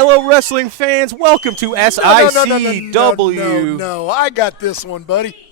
Hello, wrestling fans. Welcome to SICW. No, I got this one, buddy.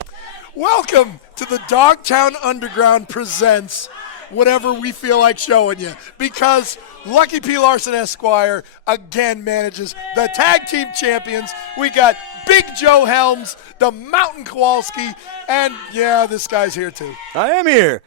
Welcome to the Dogtown Underground presents whatever we feel like showing you, because Lucky P. Larson Esquire again manages the tag team champions. We got Big Joe Helms, the Mountain Kowalski, and yeah, this guy's here too. I am here.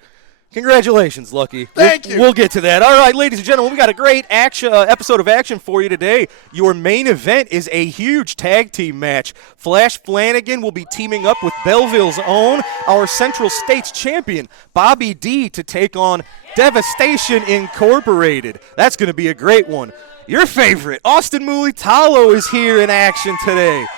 Congratulations, Lucky. Thank you. We'll get to that. All right, ladies and gentlemen, we got a great episode of action for you today. Your main event is a huge tag team match. Flash Flanagan will be teaming up with Belleville's own, our Central States champion, Bobby D, to take on Devastation Incorporated. That's going to be a great one. Your favorite, Austin Mulitalo, is here in action today.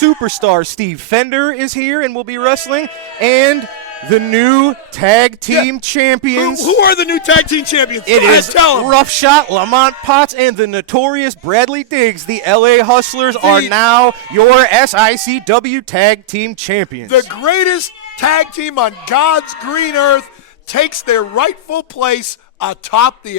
Superstar Steve Fender is here and will be wrestling, and the new tag team champions. Who are the new tag team champions? It is Rough Shot, Lamont Potts, and the notorious Bradley Diggs. The LA Hustlers are now your SICW tag team champions. The greatest tag team on God's green earth takes their rightful place atop the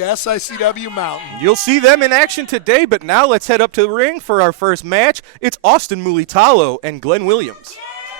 SICW mountain. You'll see them in action today, but now let's head up to the ring for our first match. It's Austin Mulitalo and Glenn Williams.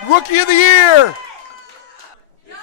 Rookie of the Year.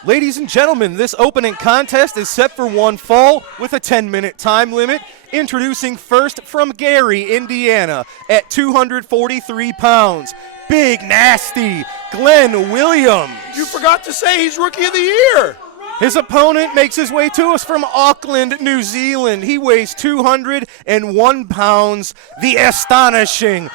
Ladies and gentlemen, this opening contest is set for one fall with a 10-minute time limit. Introducing first from Gary, Indiana, at 243 pounds, Big Nasty, Glenn Williams. You forgot to say he's Rookie of the Year. His opponent makes his way to us from Auckland, New Zealand. He weighs 201 pounds, the astonishing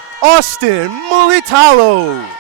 Austin Mulitalo.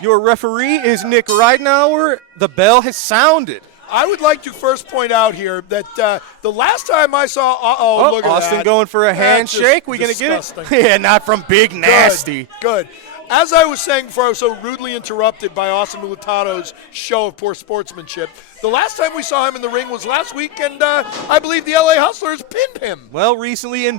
Your referee is Nick Ridenauer. The bell has sounded. I would like to first point out here that the last time I saw, look at Austin that. Going for a handshake. We gonna get it? Yeah, not from Big Nasty. Good. As I was saying before, I was so rudely interrupted by Austin Mulitalo's show of poor sportsmanship. The last time we saw him in the ring was last week, and I believe the LA Hustlers pinned him. Well, recently in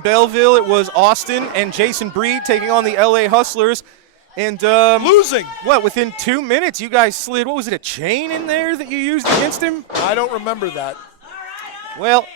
Belleville, it was Austin and Jason Breed taking on the LA Hustlers. And losing. What, within 2 minutes, you guys slid, what was it, a chain in there that you used against him? I don't remember that. Well,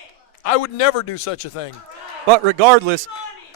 I would never do such a thing. But regardless,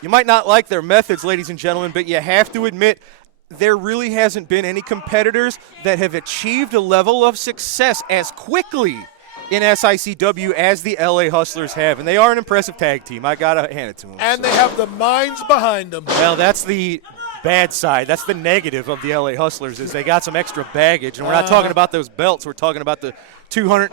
you might not like their methods, ladies and gentlemen, but you have to admit there really hasn't been any competitors that have achieved a level of success as quickly in SICW as the LA Hustlers have. And they are an impressive tag team. I got to hand it to them. And they have the minds behind them. Well, that's the bad side. That's the negative of the LA Hustlers, is they got some extra baggage. And we're not talking about those belts. We're talking about the 200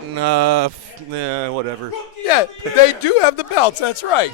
and whatever. Yeah, they do have the belts. That's right.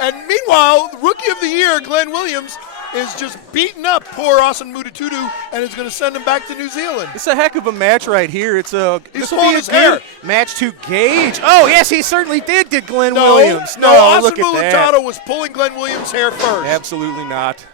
And meanwhile, Rookie of the Year, Glenn Williams, is just beating up poor Austin Mulitalo and is going to send him back to New Zealand. It's a heck of a match right here. This will be a good hair. match to gauge. Oh, yes, he certainly did Glenn Williams. No, Austin look at that. Mulitalo was pulling Glenn Williams' hair first. Absolutely not.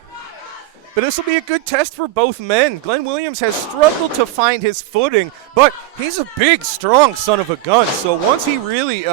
But this will be a good test for both men. Glenn Williams has struggled to find his footing, but he's a big, strong son of a gun. So once he really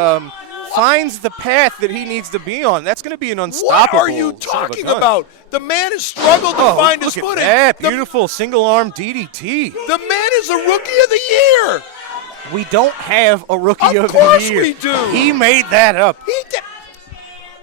finds the path that he needs to be on, that's going to be an unstoppable. What are you talking about? The man has struggled to find his footing. Look at that beautiful single-arm DDT. The man is a Rookie of the Year. We don't have a Rookie of the Year. Of course we do. He made that up. He did.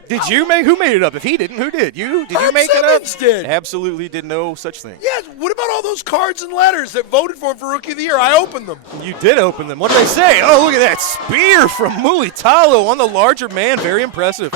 Did you make? Who made it up? If he didn't, who did? You? Did you make it up? Simmons did. Absolutely did no such thing. Yes. What about all those cards and letters that voted for him for Rookie of the Year? I opened them. You did open them. What did they say? Oh, look at that spear from Mulitalo on the larger man. Very impressive.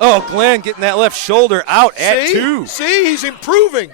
Oh, Glenn getting that left shoulder out at 2. See, he's improving.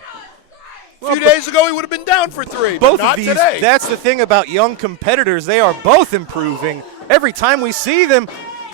A few days ago, he would have been down for 3, both but not of these, today. That's the thing about young competitors. They are both improving. Every time we see them,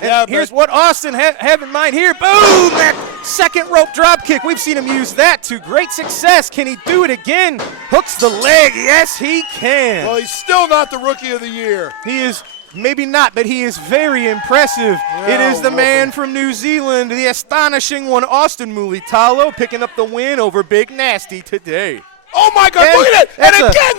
and here's what Austin have in mind here. Boom! That second rope drop kick. We've seen him use that to great success. Can he do it again? Hooks the leg. Yes, he can. Well, he's still not the Rookie of the Year. He is maybe not, but he is very impressive. It is the man from New Zealand, the astonishing one, Austin Mulitalo, picking up the win over Big Nasty today. Oh, my God, look at it. And again,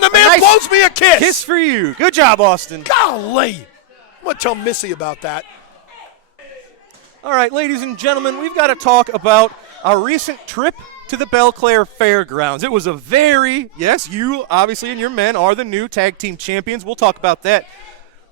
the man blows me a kiss. Kiss for you. Good job, Austin. Golly. I'm going to tell Missy about that. All right, ladies and gentlemen, we've got to talk about our recent trip to the Belclair Fairgrounds. It was a you obviously and your men are the new tag team champions. We'll talk about that.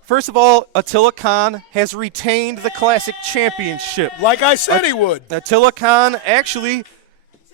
First of all, Attila Khan has retained the Classic Championship. Like I said he would. Attila Khan, actually,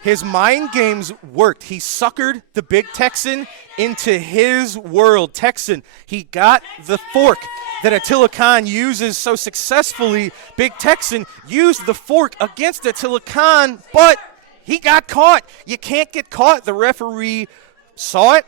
his mind games worked. He suckered the Big Texan into his world. Texan, he got the fork that Attila Khan uses so successfully. Big Texan used the fork against Attila Khan, but he got caught. You can't get caught. The referee saw it.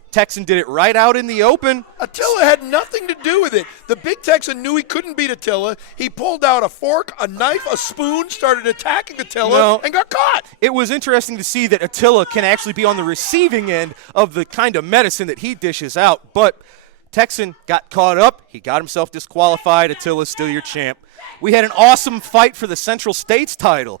Texan did it right out in the open. Attila had nothing to do with it. The Big Texan knew he couldn't beat Attila. He pulled out a fork, a knife, a spoon, started attacking Attila, and got caught. It was interesting to see that Attila can actually be on the receiving end of the kind of medicine that he dishes out. But Texan got caught up. He got himself disqualified. Attila's still your champ. We had an awesome fight for the Central States title.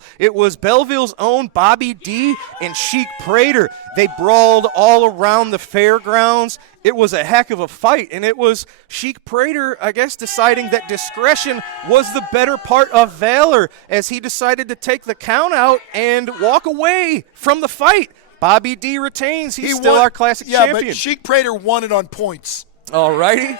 It was Belleville's own Bobby D and Sheik Prater. They brawled all around the fairgrounds. It was a heck of a fight, and it was Sheik Prater, I guess, deciding that discretion was the better part of valor as he decided to take the count out and walk away from the fight. Bobby D retains. He's still our Classic champion. Yeah, but Sheik Prater won it on points. All righty.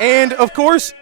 And, of course,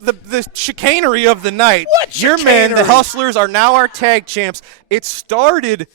the chicanery of the night. What Your chicanery? men, the Hustlers, are now our tag champs. It started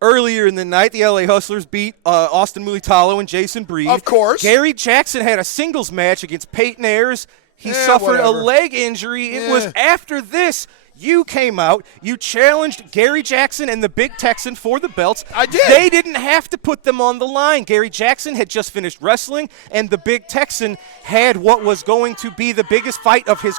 earlier in the night. The LA Hustlers beat Austin Mulitalo and Jason Breed. Of course. Gary Jackson had a singles match against Peyton Ayers. He suffered a leg injury. It was after this you came out, you challenged Gary Jackson and the Big Texan for the belts. I did. They didn't have to put them on the line. Gary Jackson had just finished wrestling, and the Big Texan had what was going to be the biggest fight of his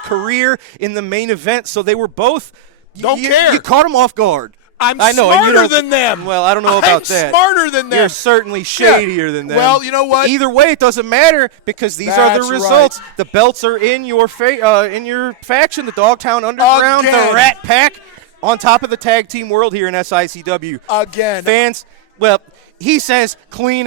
career in the main event. So they were both. Don't care. You caught him off guard. I'm I know, smarter than them. Well, I don't know about that. I'm smarter than them. You're certainly shadier than them. Well, you know what? Either way, it doesn't matter because these are the results. Right. The belts are in your faction, the Dogtown Underground, Again. the Rat Pack, on top of the tag team world here in SICW. Again. Fans, well, he says clean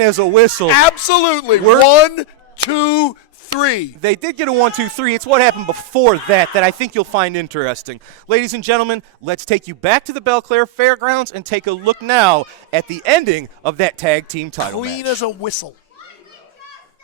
as a whistle. Absolutely. 1, 2, 3. They did get a 1, 2, 3. It's what happened before that I think you'll find interesting. Ladies and gentlemen, let's take you back to the Belclair Fairgrounds and take a look now at the ending of that tag team title Clean match. as a whistle.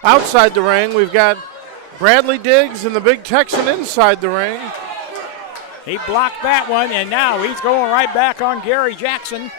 Outside the ring, we've got Bradley Diggs and the Big Texan inside the ring. He blocked that one, and now he's going right back on Gary Jackson.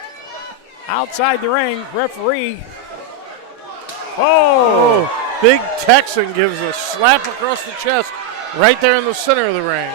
Outside the ring, referee. Oh! Big Texan gives a slap across the chest right there in the center of the ring.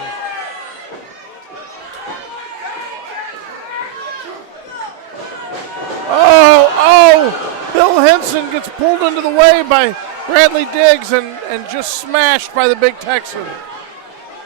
Oh! Bill Henson gets pulled into the way by Bradley Diggs and just smashed by the Big Texan.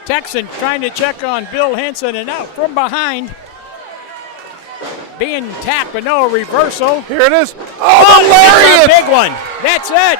Texan trying to check on Bill Henson, and out from behind. Being tapped, but no reversal. Here it is. Oh, the lariat! Big one. That's it.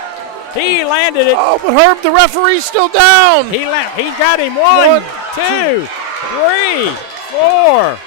He landed it. Oh, but Herb, the referee's still down. He got him. 1, 2, 3, 4.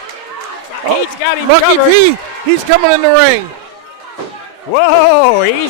He's got him Lucky covered. P, he's coming in the ring. Whoa, he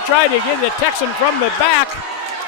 tried to get the Texan from the back.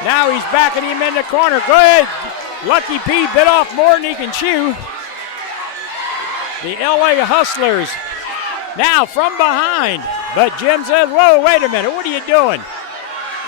Now he's backing him in the corner. Go ahead. Lucky P bit off more than he can chew. The LA Hustlers now from behind. But Jim says, whoa, wait a minute. What are you doing?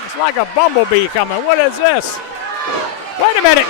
It's like a bumblebee coming. What is this? Wait a minute.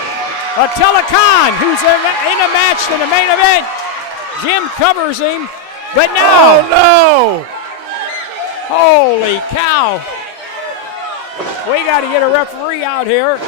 Attila Khan, who's in a match in the main event. Jim covers him, but no. Oh, no. Holy cow. We got to get a referee out here.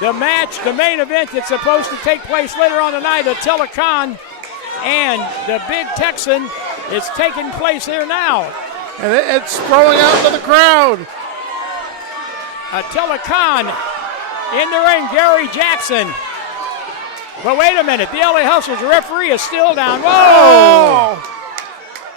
The match, the main event that's supposed to take place later on tonight, Attila Khan and the Big Texan, is taking place here now. And it's throwing out to the crowd. Attila Khan in the ring, Gary Jackson. But wait a minute, the LA Hustlers, the referee is still down. Whoa! Oh.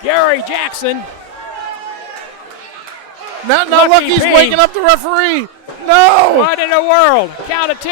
Gary Jackson. Now Lucky Lucky's P. waking up the referee. No! What in the world? Count of 2.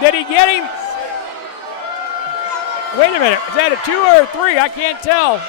Did he get him? Wait a minute, is that a 2 or a 3? I can't tell.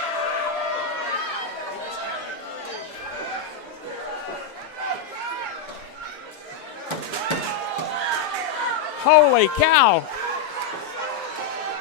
Holy cow.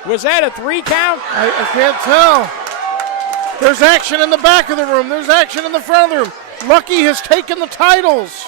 Was that a 3 count? I can't tell. There's action in the back of the room. There's action in the front of the room. Lucky has taken the titles.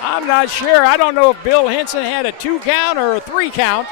I'm not sure. I don't know if Bill Henson had a 2 count or a 3 count.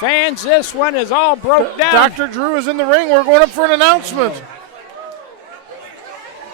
Fans, this one is all broke down. Dr. Drew is in the ring. We're going up for an announcement.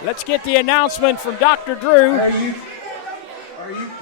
Let's get the announcement from Dr. Drew. Are you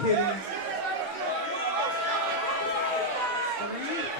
kidding?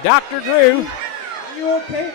Dr. Drew. Are you okay?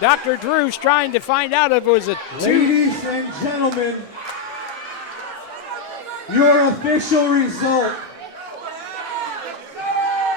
Dr. Drew's trying to find out if it was a 2. Ladies and gentlemen, your official result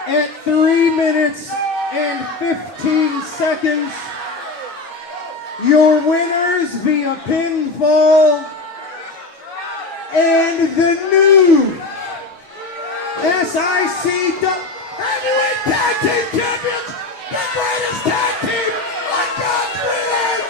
at 3 minutes and 15 seconds. Your winners via pinfall and the new SICW Heavyweight Tag Team Champions, the greatest tag team on God's green earth.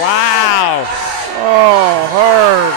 Wow. Oh, hard.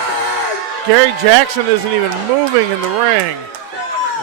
Gary Jackson isn't even moving in the ring.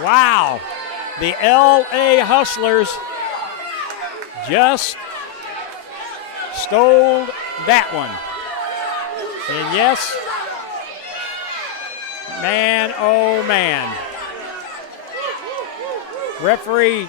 Wow. The LA Hustlers just stole that one. And yes, man, oh man. Referee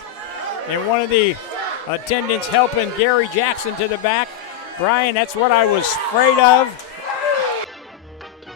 and one of the attendants helping Gary Jackson to the back. Brian, that's what I was afraid of.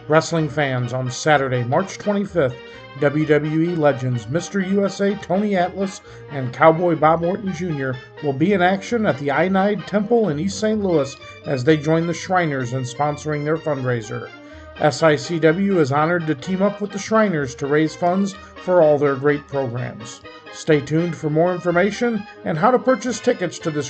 Wrestling fans, on Saturday, March 25th, WWE legends Mr. USA Tony Atlas and Cowboy Bob Orton Jr. will be in action at the Ionide Temple in East St. Louis as they join the Shriners in sponsoring their fundraiser. SICW is honored to team up with the Shriners to raise funds for all their great programs. Stay tuned for more information and how to purchase tickets to this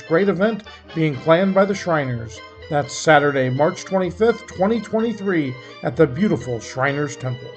great event being planned by the Shriners. That's Saturday, March 25th, 2023 at the beautiful Shriners Temple.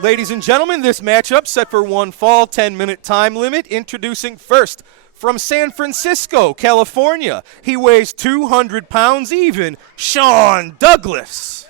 Ladies and gentlemen, this matchup set for one fall, 10-minute time limit. Introducing first from San Francisco, California. He weighs 200 pounds even, Sean Douglas.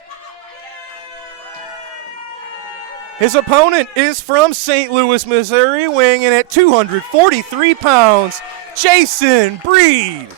His opponent is from St. Louis, Missouri, weighing in at 243 pounds, Jason Breed.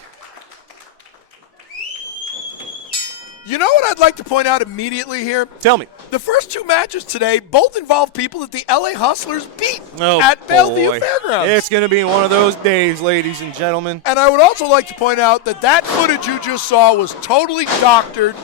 You know what I'd like to point out immediately here? Tell me. The first 2 matches today both involve people that the LA Hustlers beat at Bellevue Fairgrounds. It's going to be one of those days, ladies and gentlemen. And I would also like to point out that that footage you just saw was totally doctored.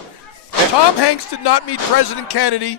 Tom Hanks did not meet President Kennedy.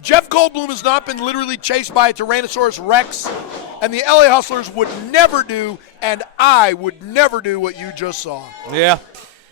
Jeff Goldblum has not been literally chased by a Tyrannosaurus Rex. And the LA Hustlers would never do, and I would never do what you just saw. Yeah.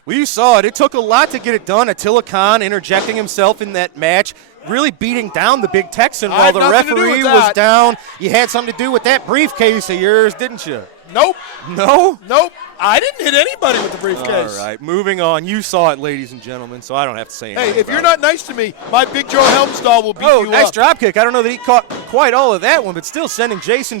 Well, you saw it. It took a lot to get it done. Attila Khan interjecting himself in that match, really beating down the big Texan while the referee was down. You had something to do with that briefcase of yours, didn't you? Nope. No? Nope. I didn't hit anybody with the briefcase. All right, moving on. You saw it, ladies and gentlemen, so I don't have to say anything. Hey, if you're not nice to me, my Big Joe Helmstall will beat you up. Oh, nice drop kick. I don't know that he caught quite all of that one, but still sending Jason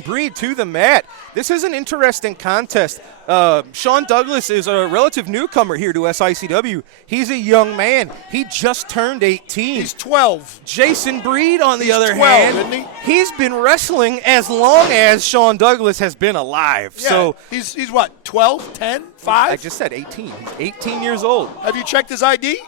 Breed to the mat. This is an interesting contest. Sean Douglas is a relative newcomer here to SICW. He's a young man. He just turned 18. He's 12. Jason Breed, on the other 12, hand, isn't he? He's been wrestling as long as Sean Douglas has been alive. Yeah, so he's what, 12, 10, 5? I just said 18. He's 18 years old. Have you checked his ID?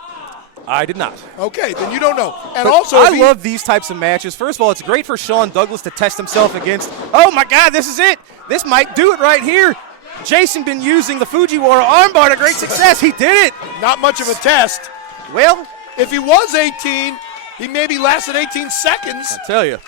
I did not. Okay, then you don't know. And But also, I love these types of matches. First of all, it's great for Sean Douglas to test himself against, oh my God, this is it. This might do it right here. Jason been using the Fujiwara armbar to great success. He did it. Not much of a test. Well, if he was 18, he maybe lasted 18 seconds. I tell you.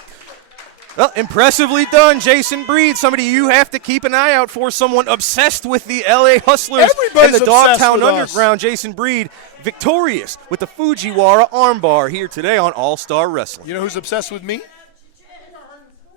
Well, impressively done, Jason Breed. Somebody you have to keep an eye out for. Someone obsessed with the LA Hustlers Everybody's and the obsessed Dogtown with us. Underground. Jason Breed, victorious with the Fujiwara armbar here today on All-Star Wrestling. You know who's obsessed with me?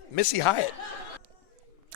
Missy Hyatt.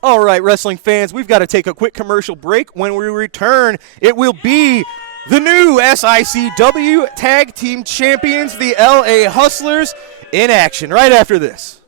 All right, wrestling fans, we've got to take a quick commercial break. When we return, it will be the new SICW Tag Team Champions, the LA Hustlers, in action right after this.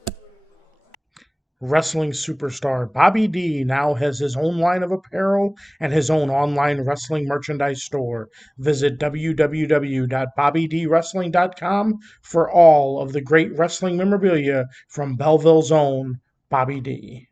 Wrestling superstar Bobby D now has his own line of apparel and his own online wrestling merchandise store. Visit www.bobbydwrestling.com for all of the great wrestling memorabilia from Belleville's own Bobby D.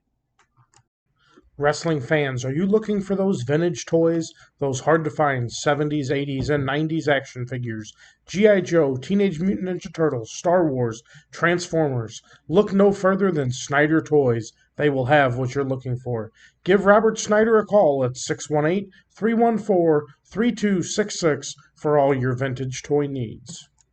Wrestling fans, are you looking for those vintage toys, those hard-to-find 70s, 80s, and 90s action figures? G.I. Joe, Teenage Mutant Ninja Turtles, Star Wars, Transformers. Look no further than Snyder Toys. They will have what you're looking for. Give Robert Snyder a call at 618-314-3266 for all your vintage toy needs.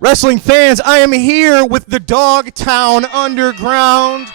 Wrestling fans, I am here with the Dogtown Underground.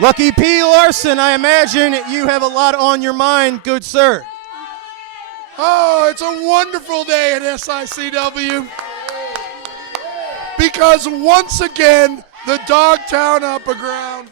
Lucky P. Larson, I imagine you have a lot on your mind, good sir. Oh, it's a wonderful day at SICW. Because once again, the Dogtown Underground,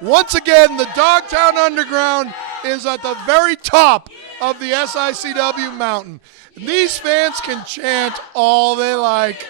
once again, the Dogtown Underground is at the very top of the SICW mountain. These fans can chant all they like.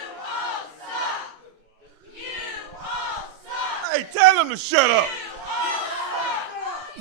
Hey, tell them to shut up.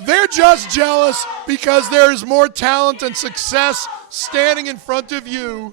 They're just jealous because there is more talent and success standing in front of you.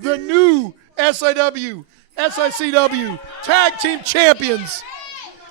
The new SICW Tag Team Champions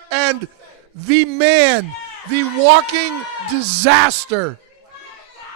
and the man, the walking disaster,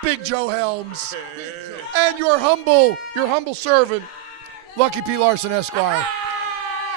Big Joe Helms, and your humble servant, Lucky P. Larson, Esquire.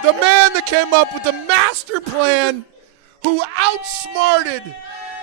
The man that came up with the master plan, who outsmarted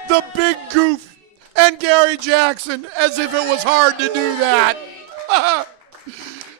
the Big Goof and Gary Jackson, as if it was hard to do that,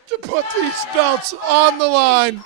to put these belts on the line.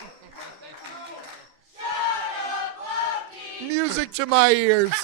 Music to my ears.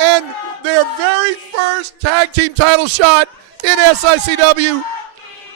And their very first tag team title shot in SICW,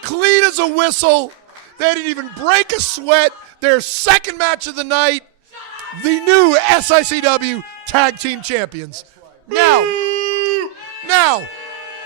clean as a whistle. They didn't even break a sweat. Their second match of the night, the new SICW Tag Team Champions. Now,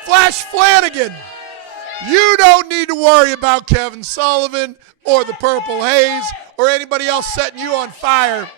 Flash Flanagan, you don't need to worry about Kevin Sullivan or the Purple Haze or anybody else setting you on fire.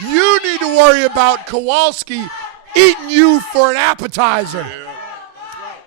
You need to worry about Kowalski eating you for an appetizer.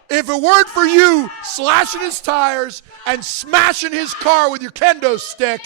If it weren't for you slashing his tires and smashing his car with your kendo stick,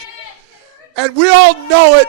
and we all know it,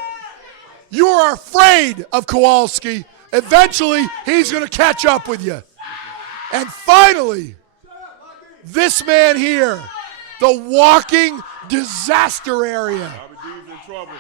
you are afraid of Kowalski. Eventually, he's going to catch up with you. And finally, this man here, the walking disaster area. Bobby D's in trouble.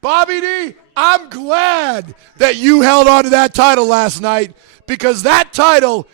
Bobby D, I'm glad that you held on to that title last night, because that title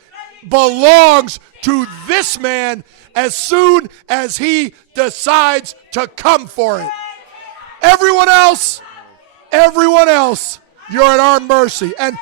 belongs to this man as soon as he decides to come for it. Everyone else, you're at our mercy. And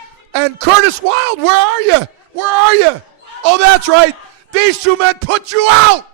Curtis Wilde, where are you? Where are you? Oh, that's right. These two men put you out.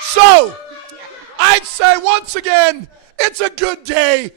So, I'd say once again, it's a good day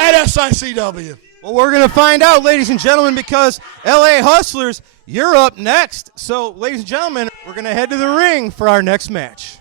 at SICW. Well, we're going to find out, ladies and gentlemen, because LA Hustlers, you're up next. So, ladies and gentlemen, we're going to head to the ring for our next match.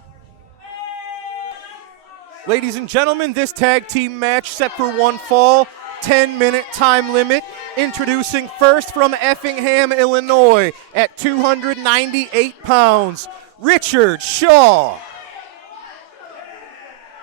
Ladies and gentlemen, this tag team match set for one fall, 10-minute time limit. Introducing first from Effingham, Illinois, at 298 pounds, Richard Shaw.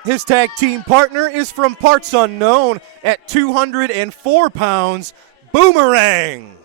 His tag team partner is from parts unknown at 204 pounds, Boomerang.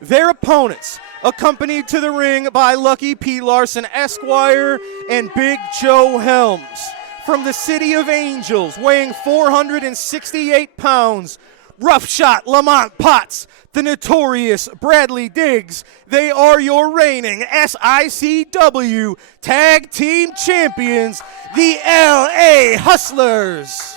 Their opponents, accompanied to the ring by Lucky P. Larson, Esquire, and Big Joe Helms. From the City of Angels, weighing 468 pounds, Rough Shot Lamont Potts, the notorious Bradley Diggs. They are your reigning SICW Tag Team Champions, the LA Hustlers.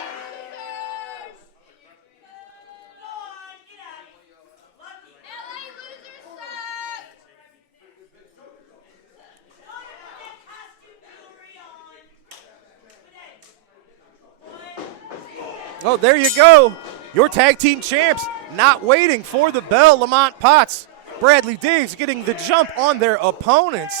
Oh, there you go. Your tag team champs not waiting for the bell. Lamont Potts, Bradley Diggs getting the jump on their opponents.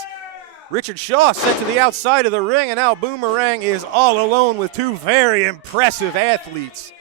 Richard Shaw sent to the outside of the ring, and now Boomerang is all alone with two very impressive athletes.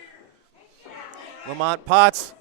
Lamont Potts,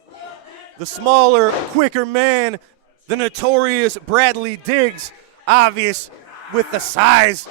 the smaller, quicker man, the notorious Bradley Diggs, obvious with the size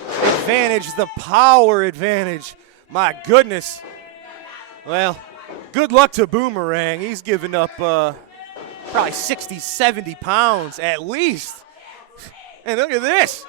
advantage, the power advantage. My goodness. Well, good luck to Boomerang. He's given up probably 60, 70 pounds at least. And look at this.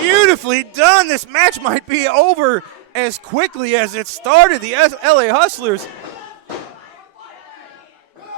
Beautifully done. This match might be over as quickly as it started. The LA Hustlers.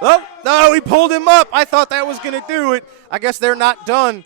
Oh, no, he pulled him up. I thought that was going to do it. I guess they're not done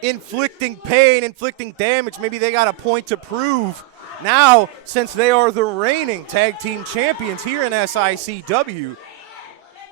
inflicting pain, inflicting damage. Maybe they got a point to prove. Now, since they are the reigning tag team champions here in SICW,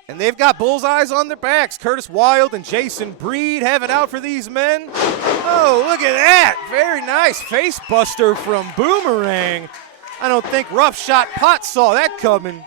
and they've got bullseyes on their backs. Curtis Wilde and Jason Breed have it out for these men. Oh, look at that. Very nice face buster from Boomerang. I don't think Rough Shot Pot saw that coming.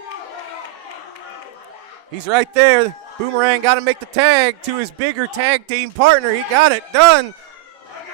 He's right there. Boomerang got to make the tag to his bigger tag team partner. He got it done.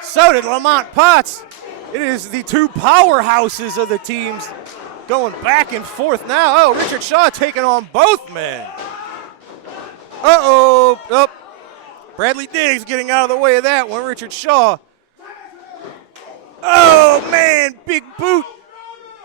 So did Lamont Potts. It is the two powerhouses of the teams going back and forth now. Oh, Richard Shaw taking on both men. Uh-oh. Oh. Bradley Diggs getting out of the way of that one. Richard Shaw. Oh, man. Big boot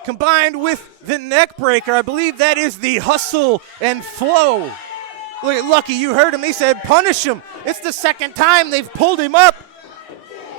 combined with the neck breaker. I believe that is the hustle and flow. Look at Lucky. You heard him. He said punish him. It's the second time they've pulled him up.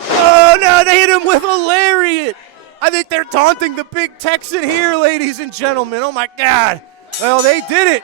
Oh, no, they hit him with a lariat. I think they're taunting the big Texan here, ladies and gentlemen. Oh, my God. Well, they did it.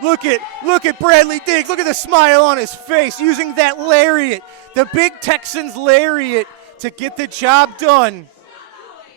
Look at Bradley Diggs. Look at the smile on his face using that lariat, the big Texan's lariat, to get the job done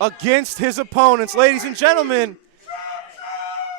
against his opponents. Ladies and gentlemen,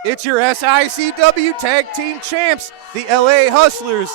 it's your SICW Tag Team Champs, the LA Hustlers,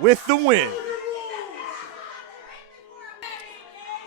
with the win.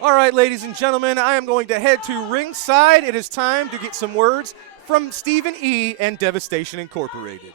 All right, ladies and gentlemen, I am going to head to ringside. It is time to get some words from Stephen E. and Devastation Incorporated.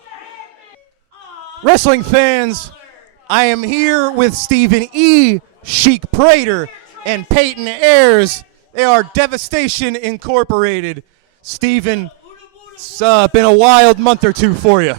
Wrestling fans, I am here with Stephen E., Sheik Prater, and Peyton Ayers. They are Devastation Incorporated. Stephen, it's been a wild month or two for you.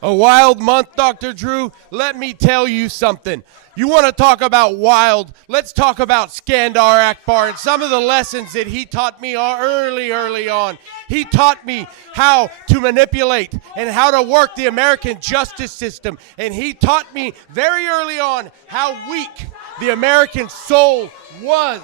A wild month, Dr. Drew. Let me tell you something. You want to talk about wild? Let's talk about Skandar Akbar and some of the lessons that he taught me early on. He taught me how to manipulate and how to work the American justice system. And he taught me very early on how weak the American soul was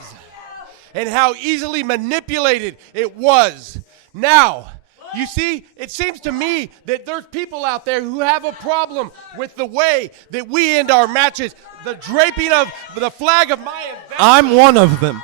and how easily manipulated it was. Now, you see, it seems to me that there's people out there who have a problem with the way that we end our matches, the draping of the flag of my investment. I'm one of them.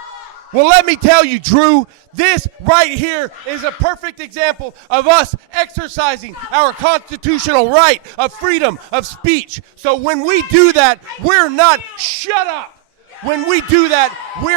Well, let me tell you, Drew, this right here is a perfect example of us exercising our constitutional right of freedom of speech. So when we do that, we're not, shut up. When we do that, we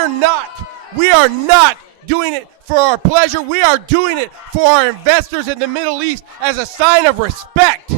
are not doing it for our pleasure. We are doing it for our investors in the Middle East as a sign of respect.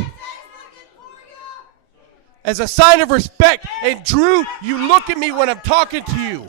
As a sign of respect. And Drew, you look at me when I'm talking to you.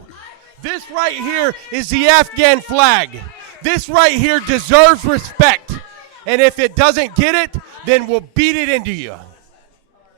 This right here is the Afghan flag. This right here deserves respect. And if it doesn't get it, then we'll beat it into you.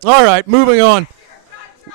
All right, moving on.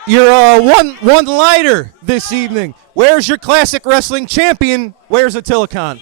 You're one lighter this evening. Where's your classic wrestling champion? Where's Attila Khan?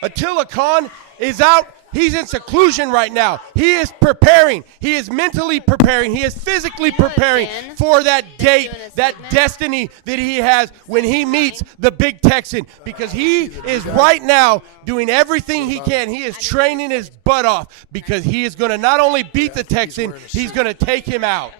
Attila Khan is out. He's in seclusion right now. He is preparing. He is mentally preparing. He is physically preparing for that date, that destiny that he has when he meets the big Texan. Because he is right now doing everything he can. He is training his butt off because he is going to not only beat the Texan, he's going to take him out.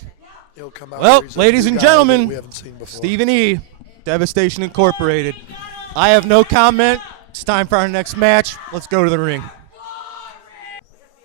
Well, ladies and gentlemen, Stephen E., Devastation Incorporated. I have no comment. It's time for our next match. Let's go to the ring.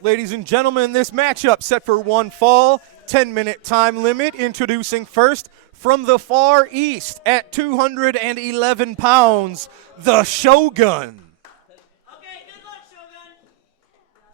Ladies and gentlemen, this matchup set for one fall, 10-minute time limit. Introducing first from the Far East at 211 pounds, the Shogun.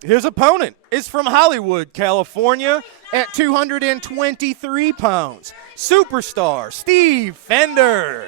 His opponent is from Hollywood, California at 223 pounds, superstar Steve Fender.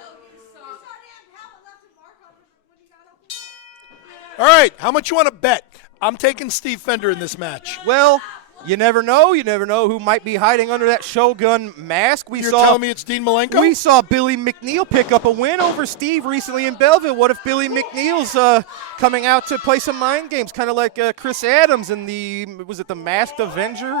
All right, how much you want to bet? I'm taking Steve Fender in this match. Well, You never know. You never know who might be hiding under that Shogun mask. You're telling me it's Dean Malenko? We saw Billy McNeil pick up a win over Steve recently in Belleville. What if Billy McNeil's coming out to play some mind games, kind of like Chris Adams in was it the Masked Avenger?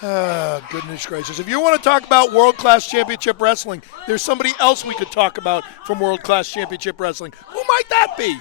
Goodness gracious. If you want to talk about world-class championship wrestling, there's somebody else we could talk about from world-class championship wrestling. Who might that be?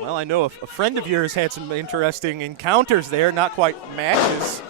Well, I know a friend of yours had some interesting encounters there, not quite matches.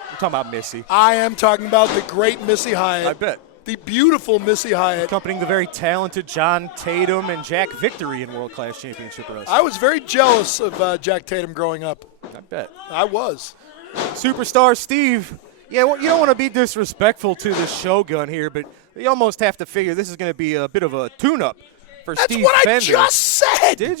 I'm talking about Missy. I am talking about the great Missy Hyatt. I bet. The beautiful Missy Hyatt. Accompanying the very talented John Tatum and Jack Victory in world-class championship wrestling. I was very jealous of Jack Tatum growing up. I bet. I was. Superstar Steve. Yeah, well, you don't want to be disrespectful to the Shogun here, but you almost have to figure this is going to be a bit of a tune-up for Steve That's what Fender. I just said. Did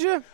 you?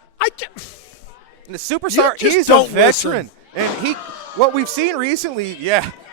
And the superstar, You just he's don't a veteran. listen. And what we've seen recently,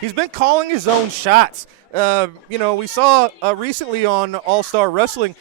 he's been calling his own shots. We saw recently on All-Star Wrestling,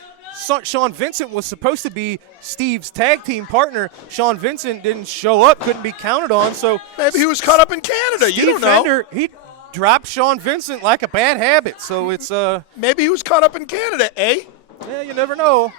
Sean Vincent was supposed to be Steve's tag team partner. Sean Vincent didn't show up, couldn't be counted on. So maybe he was caught up in Canada. Steve You don't know. Fender, he dropped Sean Vincent like a bad habit. So it's maybe he was caught up in Canada, eh? Yeah, you never know.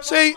See,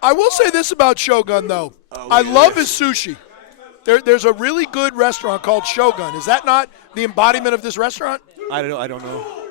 I will say this about Shogun though. I love his sushi. There's a really good restaurant called Shogun. Is that not the embodiment of this restaurant? I don't know.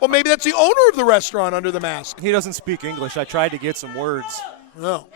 Well, maybe that's the owner of the restaurant under the mask. He doesn't speak English. I tried to get some words. No.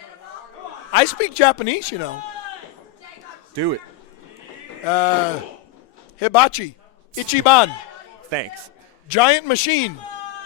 I speak Japanese, you know. Do it. Hibachi. Ichiban. Thanks. Giant machine.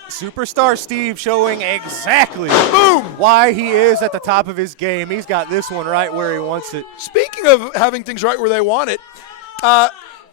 Superstar Steve showing exactly Boom! why he is at the top of his game. He's got this one right where he wants it. Speaking of having things right where they want it,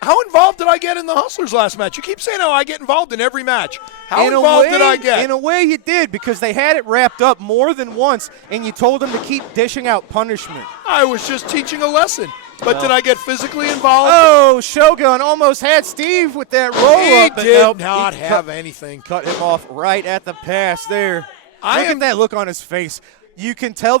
how involved did I get in the Hustlers last match? You keep saying how I get involved in every match. How involved did I get? In a way you did, because they had it wrapped up more than once, and you told them to keep dishing out punishment. I was just teaching a lesson. But did I get physically involved? Oh, Shogun almost had Steve with that roll-up. He did not have anything. Cut him off right at the pass there. Look at that look on his face. You can tell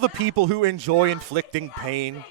the people who enjoy inflicting pain.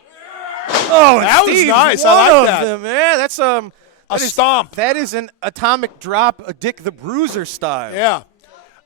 Oh, that was Steve's nice. one I like of that. them, man. That's a stomp. That is an atomic drop, a Dick the Bruiser style. Yeah.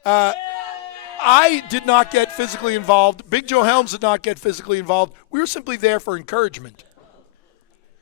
I did not get physically involved. Big Joe Helms did not get physically involved. We were simply there for encouragement.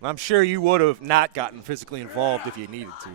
I'm sure you would have not gotten physically involved if you needed to.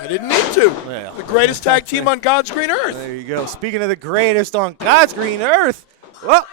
I didn't need to. Well, the greatest tag team on God's green earth. There you go. Speaking of the greatest on God's green earth, well,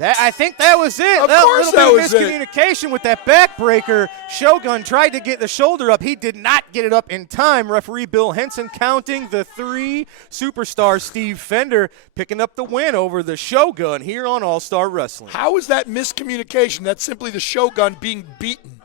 I think that was it. Of course that was it. Miscommunication with that backbreaker. Shogun tried to get the shoulder up. He did not get it up in time. Referee Bill Henson counting the 3. Superstar Steve Fender picking up the win over the Shogun here on All-Star Wrestling. How is that miscommunication? That's simply the Shogun being beaten.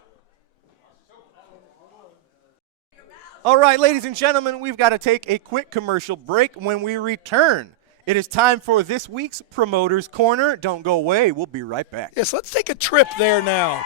All right, ladies and gentlemen, we've got to take a quick commercial break. When we return, it is time for this week's Promoter's Corner. Don't go away. We'll be right back. Yes, let's take a trip there now.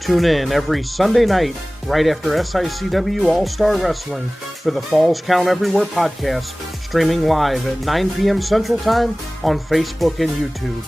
Tune in every Sunday night right after SICW All-Star Wrestling for the Falls Count Everywhere podcast, streaming live at 9 p.m. Central Time on Facebook and YouTube.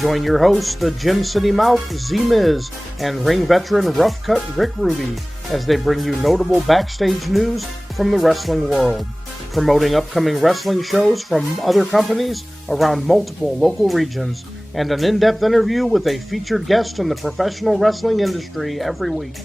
Join your hosts, the Gym City Mouth, Z-Miz, and ring veteran Rough Cut Rick Ruby as they bring you notable backstage news from the wrestling world, promoting upcoming wrestling shows from other companies around multiple local regions, and an in-depth interview with a featured guest in the professional wrestling industry every week.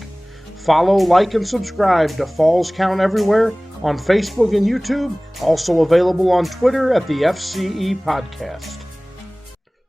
Follow, like, and subscribe to Falls Count Everywhere on Facebook and YouTube, also available on Twitter at the FCE Podcast.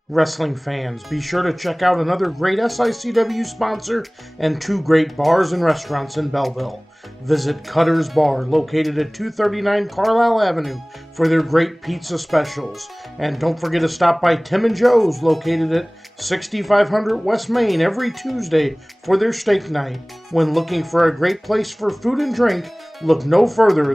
Wrestling fans, be sure to check out another great SICW sponsor and 2 great bars and restaurants in Belleville. Visit Cutter's Bar, located at 239 Carlisle Avenue, for their great pizza specials. And don't forget to stop by Tim and Joe's, located at 6500 West Main, every Tuesday for their steak night. When looking for a great place for food and drink, look no further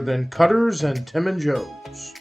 than Cutter's and Tim and Joe's.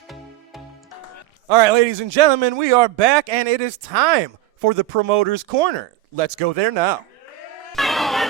All right, ladies and gentlemen, we are back, and it is time for the Promoter's Corner. Let's go there now.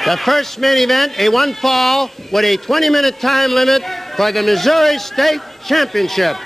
The first main event, a one fall with a 20-minute time limit for the Missouri State Championship.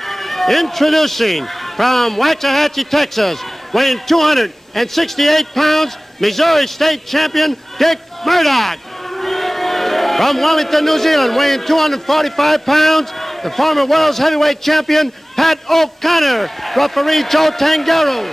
Introducing from Waxahachie, Texas, weighing 268 pounds, Missouri State Champion Dick Murdoch. From Wellington, New Zealand, weighing 245 pounds, the former world's heavyweight champion, Pat O'Connor. Referee Joe Tangaro.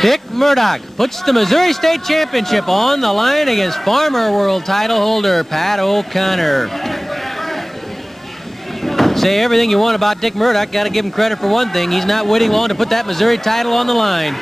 Dick Murdoch puts the Missouri State Championship on the line against former world title holder Pat O'Connor. Say everything you want about Dick Murdoch, got to give him credit for one thing. He's not waiting long to put that Missouri title on the line.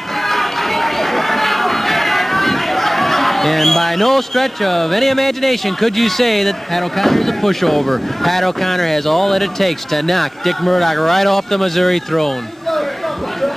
And by no stretch of any imagination could you say that Pat O'Connor is a pushover. Pat O'Connor has all that it takes to knock Dick Murdoch right off the Missouri throne.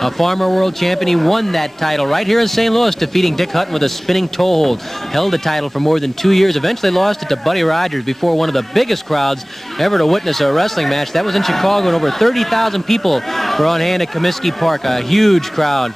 A former world champion, he won that title right here in St. Louis, defeating Dick Hutton with a spinning toe hold. Held the title for more than 2 years, eventually lost it to Buddy Rogers before one of the biggest crowds ever to witness a wrestling match. That was in Chicago, and over 30,000 people were on hand at Comiskey Park, a huge crowd.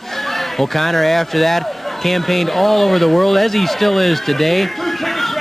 O'Connor, after that, campaigned all over the world, as he still is today.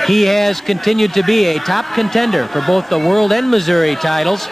He has continued to be a top contender for both the world and Missouri titles.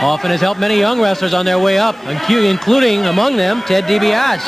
Often has helped many young wrestlers on their way up, including among them Ted DiBiase.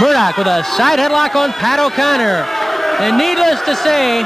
Murdoch with a side headlock on Pat O'Connor. And needless to say,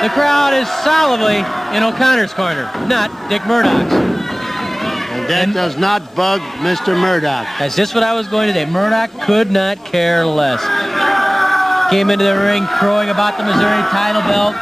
the crowd is solidly in O'Connor's corner, not Dick Murdoch's. And that does not bug Mr. Murdoch. That's just what I was going to say. Murdoch could not care less. Came into the ring crowing about the Missouri title belt.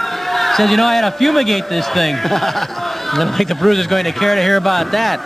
Says, you know, I had to fumigate this thing. I don't think the Bruiser's going to care to hear about that.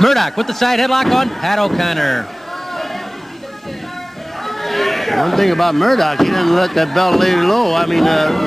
Murdoch with the side headlock on Pat O'Connor. One thing about Murdoch, he doesn't let that belt lay low. I mean,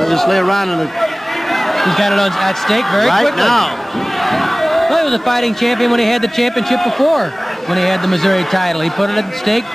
just lay around in the... He's got it at stake very quickly. Right now. Well, he was a fighting champion when he had the championship before, when he had the Missouri title. He put it at stake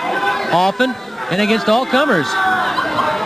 often and against all comers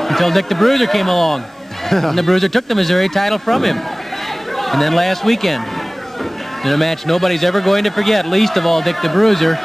until Dick the Bruiser came along. And the Bruiser took the Missouri title from him. And then last weekend, in a match nobody's ever going to forget, least of all Dick the Bruiser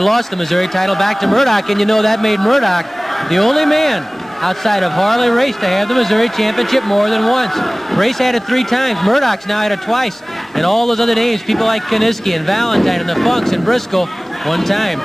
lost the Missouri title back to Murdoch, and you know that made Murdoch the only man outside of Harley Race to have the Missouri Championship more than once. Race had it 3 times. Murdoch's now had it twice. And all those other names, people like Kaniski and Valentine and the Funks and Briscoe, 1 time.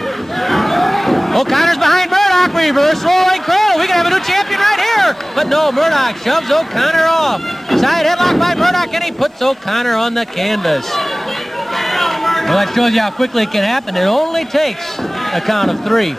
O'Connor's behind Murdoch. Reverse rolling crow. We can have a new champion right here. But no, Murdoch shoves O'Connor off. Side headlock by Murdoch, and he puts O'Connor on the canvas. Well, that shows you how quickly it can happen. It only takes a count of 3.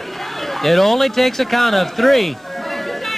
It only takes a count of 3.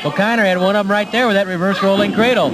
O'Connor had one of them right there with that reverse rolling cradle.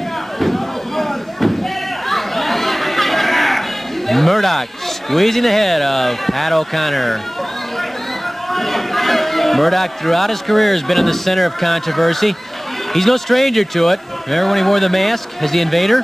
Murdoch squeezing the head of Pat O'Connor. Murdoch throughout his career has been in the center of controversy. He's no stranger to it. Remember when he wore the mask as the Invader?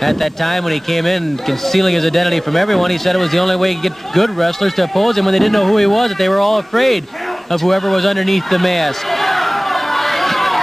At that time when he came in concealing his identity from everyone, he said it was the only way to get good wrestlers to oppose him when they didn't know who he was, that they were all afraid of whoever was underneath the mask.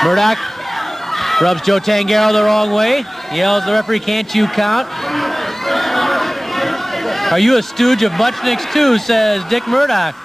Murdoch rubs Joe Tangaro the wrong way. Yells the referee, can't you count? Are you a stooge of Butchnick's too, says Dick Murdoch.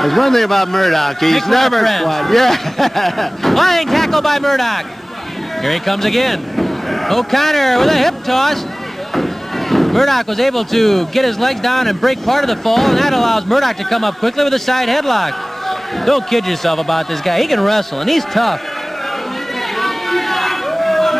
There's one thing about Murdoch. He's Dick never... Yeah. Flying tackle by Murdoch. Here he comes again. O'Connor with a hip toss. Murdoch was able to get his legs down and break part of the fall, and that allows Murdoch to come up quickly with a side headlock. Don't kid yourself about this guy. He can wrestle, and he's tough.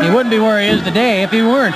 He wouldn't be where he is today if he weren't.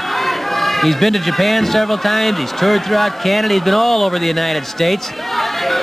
He's been to Japan several times. He's toured throughout Canada. He's been all over the United States.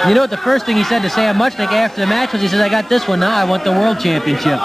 You know what the first thing he said to Sam Muchnick after the match was? He says, I got this one now. I want the World Championship.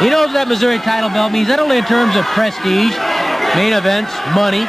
He knows what that Missouri title belt means, not only in terms of prestige, main events, money.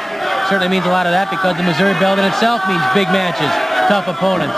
Certainly means a lot of that because the Missouri belt in itself means big matches, tough opponents.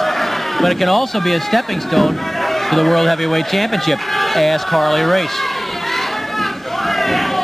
But it can also be a stepping stone to the World Heavyweight Championship. Ask Harley Race.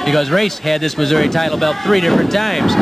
Because Race had this Missouri title belt 3 different times.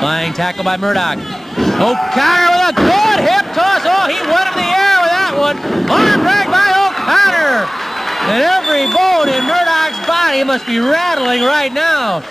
Flying tackle by Murdoch. O'Connor with a good hip toss. Oh, he went in the air with that one. Arm drag by O'Connor. And every bone in Murdoch's body must be rattling right now.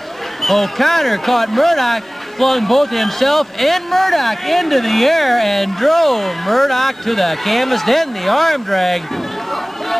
O'Connor caught Murdoch, flung both himself and Murdoch into the air and drove Murdoch to the canvas. Then the arm drag.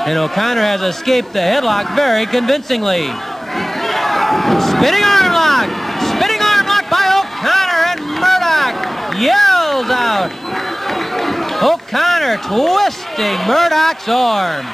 And O'Connor has escaped the headlock very convincingly. Spinning arm lock. Spinning arm lock by O'Connor, and Murdoch yells out, O'Connor twisting Murdoch's arm.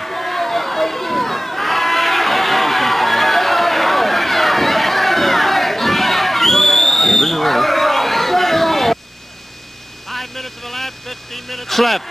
Slap.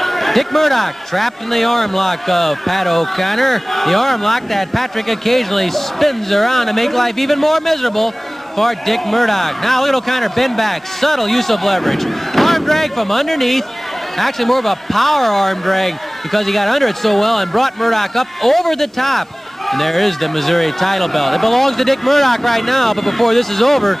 Dick Murdoch trapped in the arm lock of Pat O'Connor. The arm lock that Patrick occasionally spins around to make life even more miserable for Dick Murdoch. Now look at O'Connor bend back. Subtle use of leverage. Arm drag from underneath. Actually more of a power arm drag because he got under it so well and brought Murdoch up over the top. And there is the Missouri title belt. It belongs to Dick Murdoch right now, but before this is over,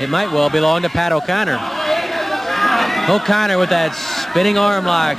it might well belong to Pat O'Connor. O'Connor with that spinning arm lock.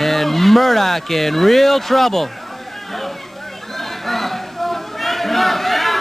And Murdoch in real trouble.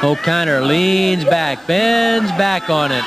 O'Connor leans back, bends back on it.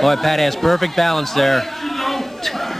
Boy, Pat has perfect balance there.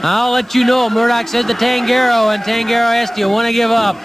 I'll let you know, Murdoch says to Tangaro, and Tangaro asks, do you want to give up?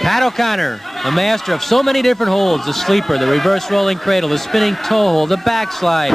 Pat O'Connor, a master of so many different holds, the sleeper, the reverse rolling cradle, the spinning toe hold, the backslide.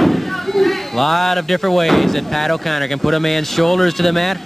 A lot of different ways that Pat O'Connor can put a man's shoulders to the mat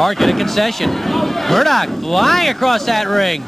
or get a concession. Murdoch flying across that ring.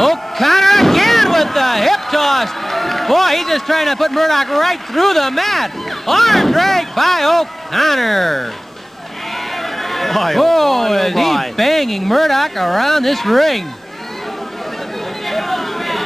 O'Connor again with the hip toss. Boy, he's just trying to put Murdoch right through the mat. Arm drag by O'Connor. Oh, is he banging Murdoch around this ring.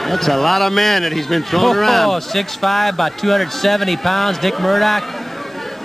That's a lot of man that he's been throwing around. 6'5", about 270 pounds, Dick Murdoch.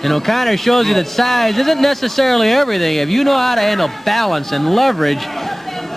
And O'Connor shows you that size isn't necessarily everything. If you know how to handle balance and leverage,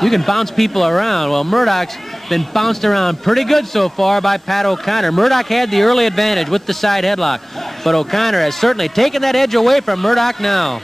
you can bounce people around. Well, Murdoch's been bounced around pretty good so far by Pat O'Connor. Murdoch had the early advantage with the side headlock, but O'Connor has certainly taken that edge away from Murdoch now.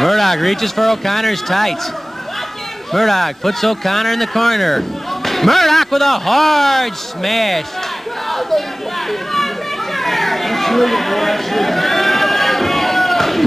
Murdoch reaches for O'Connor's tights. Murdoch puts O'Connor in the corner. Murdoch with a hard smash.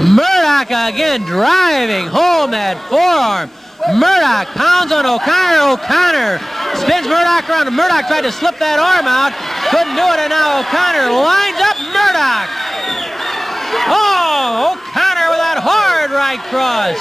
Murdoch again driving home that forearm. Murdoch pounds on O'Connor. O'Connor spins Murdoch around. Murdoch tried to slip that arm out. Couldn't do it, and now O'Connor lines up Murdoch. Oh, O'Connor with that hard right cross.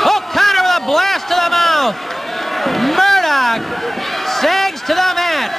O'Connor with a blast to the mouth. Murdoch sags to the mat.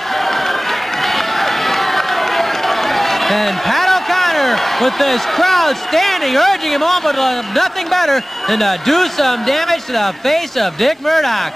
And Pat O'Connor with this crowd standing, urging him on, but nothing better than to do some damage to the face of Dick Murdoch.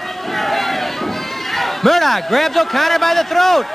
Murdoch grabs O'Connor by the throat.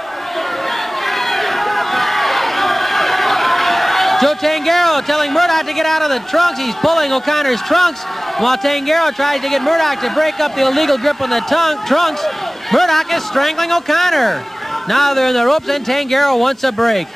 Joe Tangaro telling Murdoch to get out of the trunks. He's pulling O'Connor's trunks while Tangaro tries to get Murdoch to break up the illegal grip on the trunks. Murdoch is strangling O'Connor. Now they're in the ropes and Tangaro wants a break.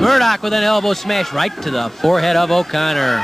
Murdoch with an elbow smash right to the forehead of O'Connor.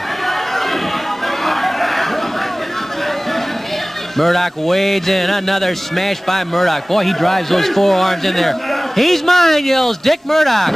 Murdoch wades in. Another smash by Murdoch. Boy, he drives those forearms in there. He's mine, yells Dick Murdoch.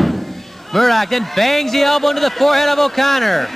Murdoch then bangs the elbow into the forehead of O'Connor.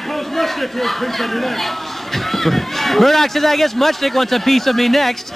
Murdoch says, I guess Muchnick wants a piece of me next.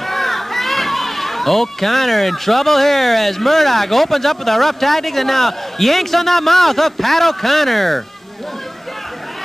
O'Connor in trouble here as Murdoch opens up with a rough tactics and now yanks on the mouth of Pat O'Connor.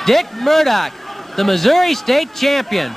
Dick Murdoch, the Missouri State champion.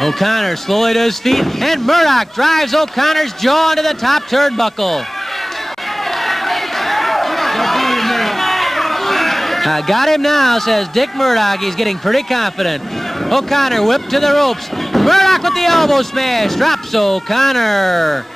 O'Connor slowly to his feet, and Murdoch drives O'Connor's jaw into the top turnbuckle. I got him now, says Dick Murdoch. He's getting pretty confident. O'Connor whipped to the ropes. Murdoch with the elbow smash. Drops O'Connor.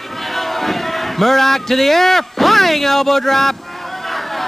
Murdoch to the air. Flying elbow drop.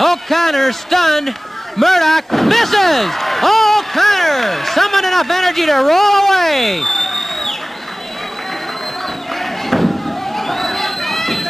O'Connor stunned. Murdoch misses. O'Connor summoned enough energy to roll away.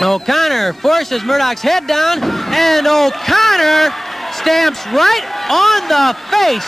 O'Connor forces Murdoch's head down, and O'Connor stamps right on the face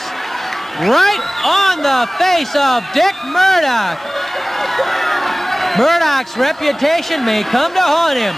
of Dick Murdoch. Murdoch's reputation may come to haunt him.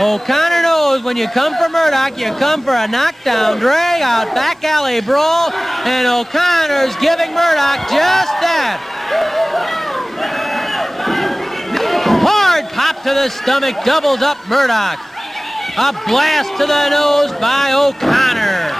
O'Connor knows when you come for Murdoch, you come for a knockdown, drag out, back alley brawl, and O'Connor's giving Murdoch just that. to the stomach, doubles up Murdoch. A blast to the nose by O'Connor.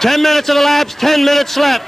10 minutes of elapsed, 10 minutes left.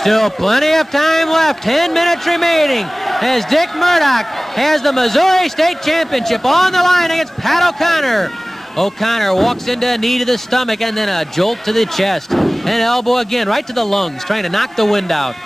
Still plenty of time left, 10 minutes remaining, as Dick Murdoch has the Missouri State Championship on the line against Pat O'Connor. O'Connor walks into a knee to the stomach and then a jolt to the chest. An elbow again, right to the lungs, trying to knock the wind out.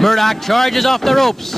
Murdoch charges off the ropes.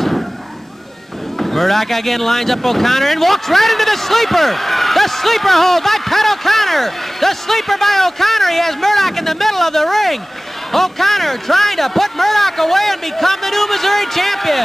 Murdoch again lines up O'Connor and walks right into the sleeper. The sleeper hold by Pat O'Connor. The sleeper by O'Connor. He has Murdoch in the middle of the ring. O'Connor trying to put Murdoch away and become the new Missouri champion.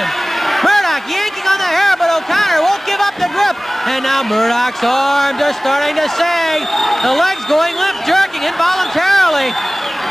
Murdoch yanking on the hair, but O'Connor won't give up the grip. And now Murdoch's arms are starting to sag. The legs going limp, jerking involuntarily.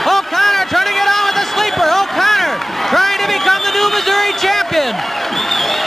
O'Connor turning it on with the sleeper. O'Connor trying to become the new Missouri champion.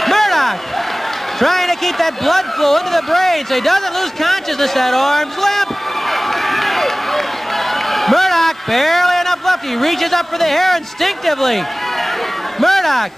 Murdoch trying to keep that blood flow into the brain so he doesn't lose consciousness. That arm's limp. Murdoch, barely enough left. He reaches up for the hair instinctively. Murdoch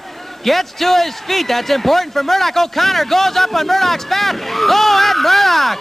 gets to his feet. That's important for Murdoch. O'Connor goes up on Murdoch's back. Oh, and Murdoch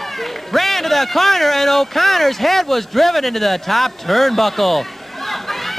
ran to the corner, and O'Connor's head was driven into the top turnbuckle.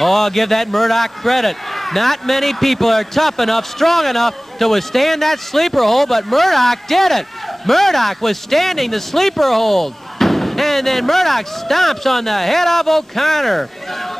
Oh, I'll give that Murdoch credit. Not many people are tough enough, strong enough to withstand that sleeper hold, but Murdoch did it. Murdoch withstanding the sleeper hold. And then Murdoch stomps on the head of O'Connor.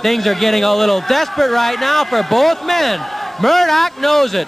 Things are getting a little desperate right now for both men. Murdoch knows it.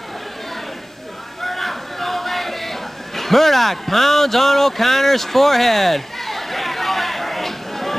Murdoch pounds on O'Connor's forehead.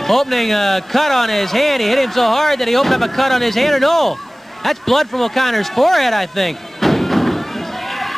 Opening a cut on his hand. He hit him so hard that he opened up a cut on his hand. Or no, that's blood from O'Connor's forehead, I think.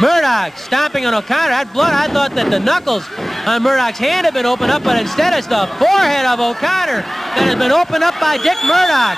Murdoch stomping on O'Connor. That blood, I thought that the knuckles on Murdoch's hand had been opened up, but instead it's the forehead of O'Connor that has been opened up by Dick Murdoch.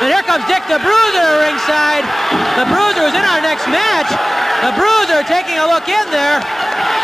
And here comes Dick the Bruiser ringside. The Bruiser is in our next match. The Bruiser taking a look in there.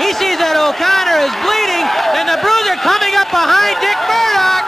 He sees that O'Connor is bleeding, and the Bruiser coming up behind Dick Murdoch.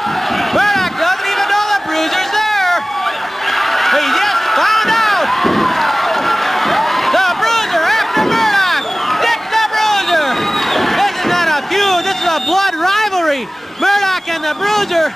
Murdoch doesn't even know the Bruiser's there. He just found out. The Bruiser after Murdoch. Dick the Bruiser. This is not a feud. This is a blood rivalry. Murdoch and the Bruiser.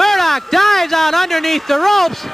Murdoch dives out underneath the ropes,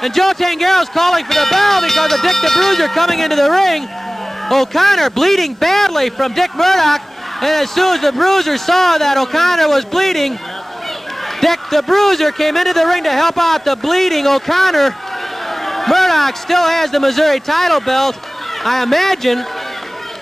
and Joe Tangero's calling for the bell because of Dick the Bruiser coming into the ring. O'Connor bleeding badly from Dick Murdoch, and as soon as the Bruiser saw that O'Connor was bleeding, Dick the Bruiser came into the ring to help out the bleeding O'Connor. Murdoch still has the Missouri title belt. I imagine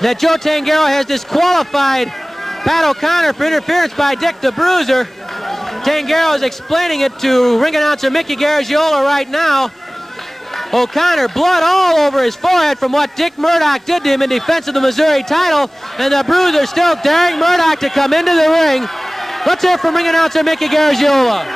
that Joe Tangero has disqualified Pat O'Connor for interference by Dick the Bruiser. Tangero is explaining it to ring announcer Mickey Garagiola right now. O'Connor, blood all over his forehead from what Dick Murdoch did to him in defense of the Missouri title, and the Bruiser still daring Murdoch to come into the ring. Let's hear from ring announcer Mickey Garagiola.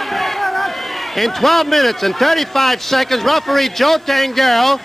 In 12 minutes and 35 seconds, referee Joe Tangero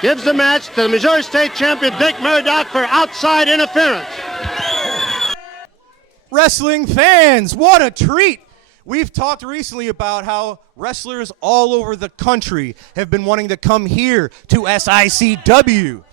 gives the match to the Missouri State champion Dick Murdoch for outside interference. Wrestling fans, what a treat! We've talked recently about how wrestlers all over the country have been wanting to come here to SICW.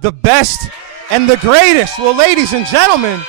The best and the greatest. Well, ladies and gentlemen,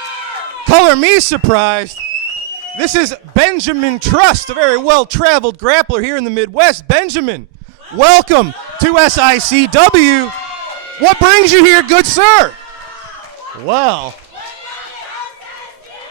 color me surprised. This is Benjamin Trust, a very well-traveled grappler here in the Midwest. Benjamin, welcome to SICW. What brings you here, good sir? Well,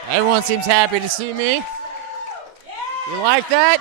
everyone seems happy to see me. You like that?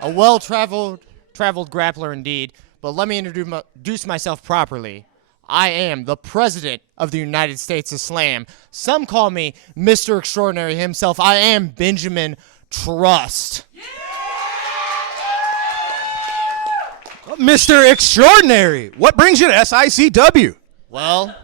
A well-traveled grappler indeed, but let me introduce myself properly. I am the President of the United States of Slam. Some call me Mr. Extraordinary himself. I am Benjamin Trust. Mr. Extraordinary, what brings you to SICW? Well,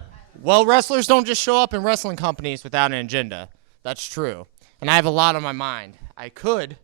wrestlers don't just show up in wrestling companies without an agenda. That's true. And I have a lot on my mind. I could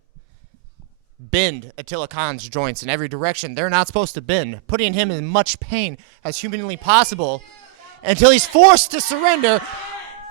bend Attila Khan's joints in every direction they're not supposed to bend, putting him in much pain as humanly possible until he's forced to surrender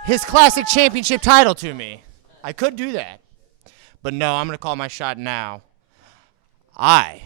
his classic championship title to me. I could do that. But no, I'm going to call my shot now. I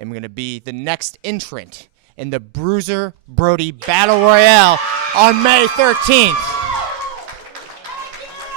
am going to be the next entrant in the Bruiser Brody Battle Royale on May 13th.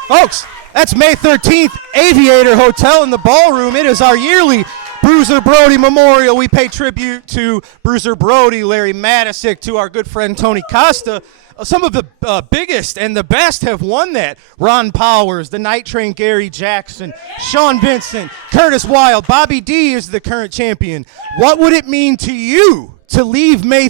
Folks, that's May 13th, Aviator Hotel in the Ballroom. It is our yearly Bruiser Brody Memorial. We pay tribute to Bruiser Brody, Larry Matisic, to our good friend Tony Costa. Some of the biggest and the best have won that. Ron Powers, the Night Train Gary Jackson, Sean Vincent, Curtis Wilde, Bobby D is the current champion. What would it mean to you to leave May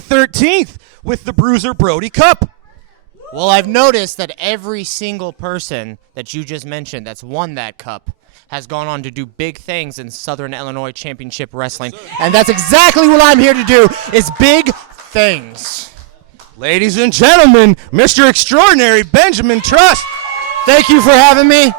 13th with the Bruiser Brody Cup? Well, I've noticed that every single person that you just mentioned that's won that cup has gone on to do big things in Southern Illinois Championship Wrestling. And that's exactly what I'm here to do, is big things. Ladies and gentlemen, Mr. Extraordinary Benjamin Trust. Thank you for having me.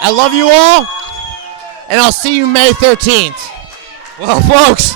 I love you all, and I'll see you May 13th. Well, folks,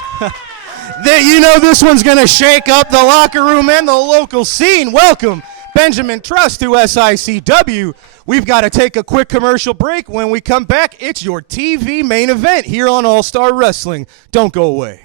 you know this one's going to shake up the locker room and the local scene. Welcome, Benjamin Trust, to SICW. We've got to take a quick commercial break. When we come back, it's your TV main event here on All-Star Wrestling. Don't go away.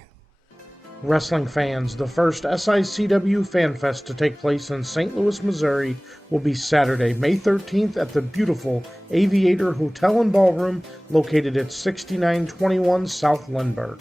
Wrestling fans, the first SICW Fan Fest to take place in St. Louis, Missouri will be Saturday, May 13th at the beautiful Aviator Hotel and Ballroom located at 6921 South Lindbergh.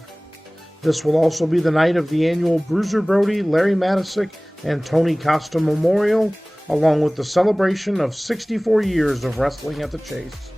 This will also be the night of the annual Bruiser Brody, Larry Matisic, and Tony Costa Memorial, along with the celebration of 64 years of wrestling at the Chase.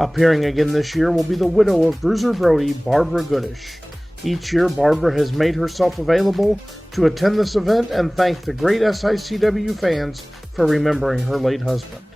Appearing again this year will be the widow of Bruiser Brody, Barbara Goodish. Each year, Barbara has made herself available to attend this event and thank the great SICW fans for remembering her late husband.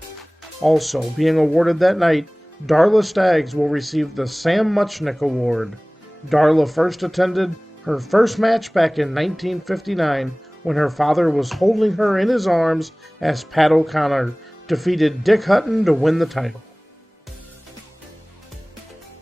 Also, being awarded that night, Darla Staggs will receive the Sam Muchnick Award. Darla first attended her first match back in 1959 when her father was holding her in his arms as Pat O'Connor defeated Dick Hutton to win the title.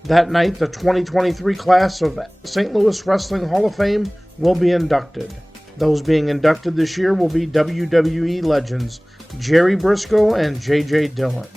That night, the 2023 class of St. Louis Wrestling Hall of Fame will be inducted. Those being inducted this year will be WWE legends Jerry Briscoe and J.J. Dillon.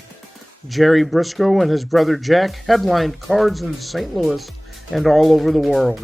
Jerry Briscoe and his brother Jack headlined cards in St. Louis and all over the world.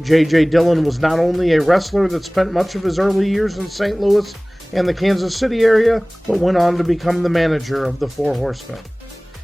J.J. Dillon was not only a wrestler that spent much of his early years in St. Louis and the Kansas City area, but went on to become the manager of the Four Horsemen.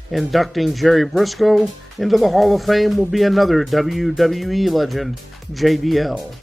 Inducting Jerry Briscoe into the Hall of Fame will be another WWE legend, JBL.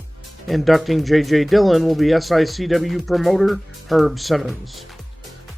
Inducting J.J. Dillon will be SICW promoter Herb Simmons.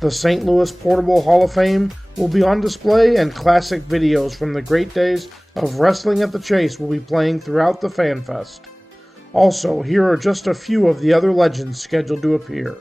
The St. Louis Portable Hall of Fame will be on display, and classic videos from the great days of wrestling at the Chase will be playing throughout the Fan Fest. Also, here are just a few of the other legends scheduled to appear: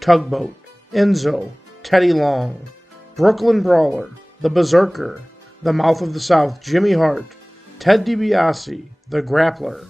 Tugboat, Enzo, Teddy Long, Brooklyn Brawler, The Berserker, The Mouth of the South, Jimmy Hart, Ted DiBiase, The Grappler,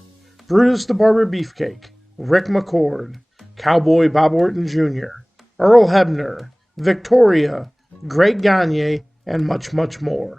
Brutus the Barber Beefcake, Rick McCord, Cowboy Bob Orton Jr., Earl Hebner, Victoria, Greg Gagne, and much, much more.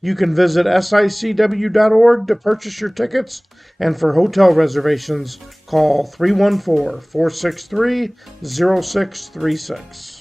You can visit SICW.org to purchase your tickets, and for hotel reservations, call 314-463-0636.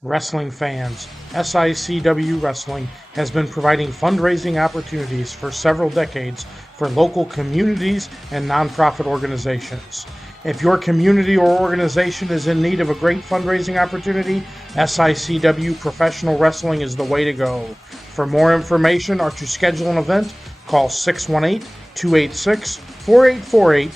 Wrestling fans, SICW Wrestling has been providing fundraising opportunities for several decades for local communities and nonprofit organizations. If your community or organization is in need of a great fundraising opportunity, SICW Professional Wrestling is the way to go. For more information or to schedule an event, call 618-286-4848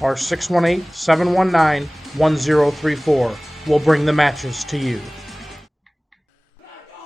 or 618-719-1034. We'll bring the matches to you.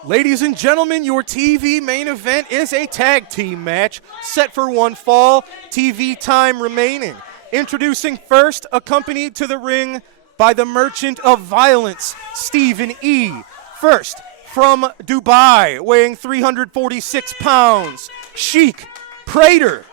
Ladies and gentlemen, your TV main event is a tag team match set for one fall, TV time remaining. Introducing first, accompanied to the ring by the Merchant of Violence, Stephen E. First, from Dubai, weighing 346 pounds, Sheik Prater.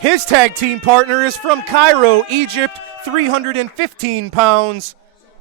His tag team partner is from Cairo, Egypt, 315 pounds,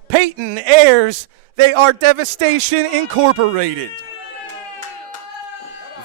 Peyton Ayers. They are Devastation Incorporated.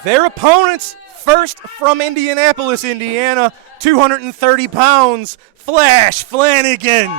Their opponents, first from Indianapolis, Indiana, 230 pounds, Flash Flanagan.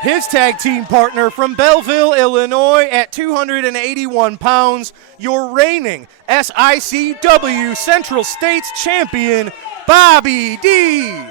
His tag team partner from Belleville, Illinois, at 281 pounds, your reigning SICW Central States champion, Bobby D.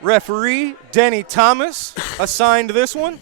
Referee Denny Thomas assigned this one.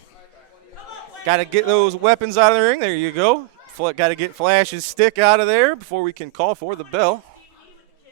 Got to get those weapons out of the ring. There you go. Got to get Flash's stick out of there before we can call for the bell.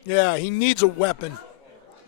Yeah, he needs a weapon.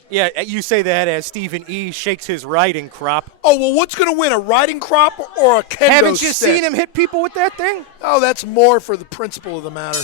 Yeah, you say that as Stephen E. shakes his riding crop. Oh, well, what's going to win, a riding crop or a kendo stick? Haven't you seen him hit people with that thing? Oh, that's more for the principle of the matter.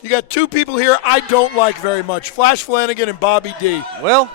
You got two people here I don't like very much, Flash Flanagan and Bobby D. Well,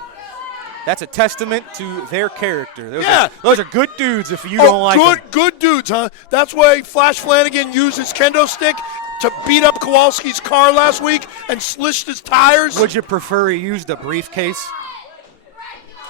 that's a testament to their character. Those are good dudes if you Oh, don't like them. good dudes, huh? That's why Flash Flanagan used his kendo stick to beat up Kowalski's car last week and slished his tires. Would you prefer he used a briefcase?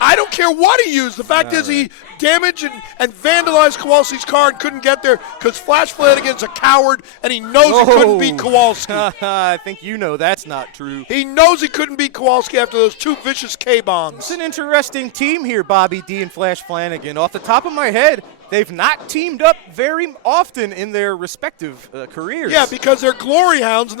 I don't care what he used. The fact is he damaged and vandalized Kowalski's car and couldn't get there because Flash Flanagan's a coward and he knows he couldn't beat Kowalski. I think you know that's not true. He knows he couldn't beat Kowalski after those two vicious K-bombs. It's an interesting team here, Bobby D and Flash Flanagan. Off the top of my head, they've not teamed up very often in their respective careers. Yeah, because they're glory hounds and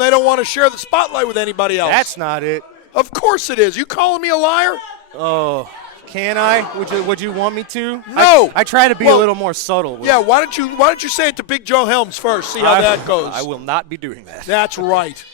they don't want to share the spotlight with anybody else. That's not it. Of course it is. You calling me a liar? Oh, can I? Would you want me to? No. I try to be a little more subtle. Yeah, why don't you say it to Big Joe Helms first, see how that goes. I will not be doing that. That's right.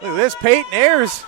Look at this, Peyton Ayers.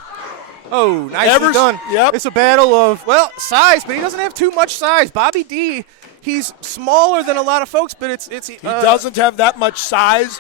Oh, nicely done. Yep. It's a battle of, size, but he doesn't have too much size. Bobby D, he's smaller than a lot of folks, but he doesn't have that much size.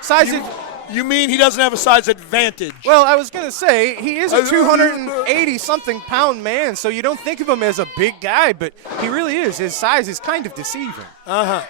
You mean he doesn't have a size advantage? Well, I was going to say, he is a 280-something pound man, so you don't think of him as a big guy, but he really is. His size is kind of deceiving. Uh-huh.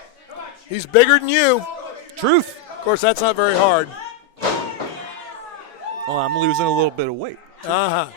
He's bigger than you. Truth. Of course, that's not very hard. Well, I'm losing a little bit of weight. Uh-huh.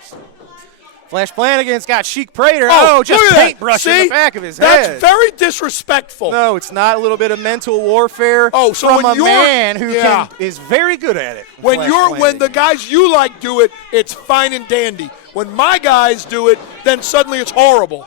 Flash Flanagan's got Sheik Prater. Just paintbrushing the back of his head. That's very disrespectful. No, it's not. A little bit of mental warfare from a man who is very good at it. When the guys you like do it, it's fine and dandy. When my guys do it, then suddenly it's horrible.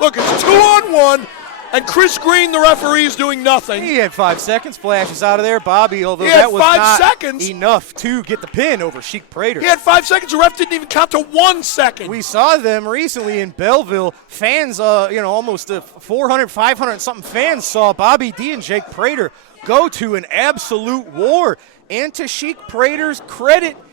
Look, it's 2-on-1, and Chris Green, the referee, is doing nothing. He had 5 seconds. Flash is out of there. Bobby, although he that was not 5 seconds. enough to get the pin over Sheik Prater. He had 5 seconds. The ref didn't even count to 1 second. We saw them recently in Belleville. Fans, almost 400, 500-something fans saw Bobby D and Jake Prater go to an absolute war. And to Sheik Prater's credit,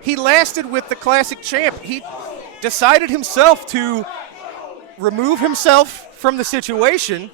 he lasted with the classic champ. He decided himself to remove himself from the situation.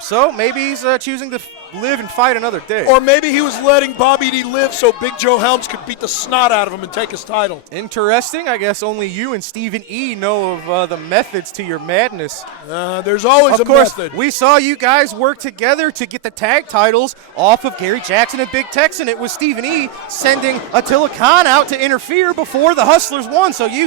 So maybe he's choosing to live and fight another day. Or maybe he was letting Bobby D live so Big Joe Helms could beat the snot out of him and take his title. Interesting. I guess only you and Stephen E. know of the methods to your madness. There's always a method. We saw you guys work together to get the tag titles off of Gary Jackson and Big Tex, and it was Stephen E. sending Attila Khan out to interfere before the Hustlers won. So you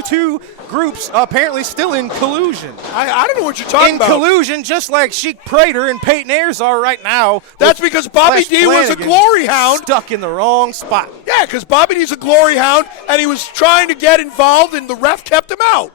two groups apparently still in collusion. I don't know what you're talking about. In collusion, just like Sheik Prater and Peyton Ayers are right now. That's because Bobby D was a glory hound. Stuck in the wrong spot. Yeah, because Bobby D's a glory hound, and he was trying to get involved, and the ref kept him out.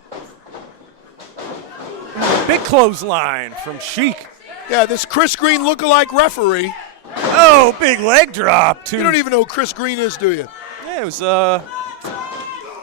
Big clothesline from Sheik. Yeah, this Chris Green lookalike referee. Oh, big leg drop, too. You don't even know who Chris Green is, do you? Yeah, it was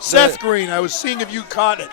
Seth Green. I was seeing if you caught it.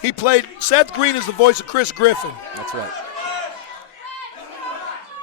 He played, Seth Green is the voice of Chris Griffin. That's right.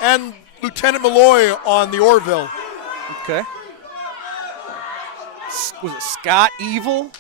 And Lieutenant Malloy on the Orville. Okay. Was it Scott Evil?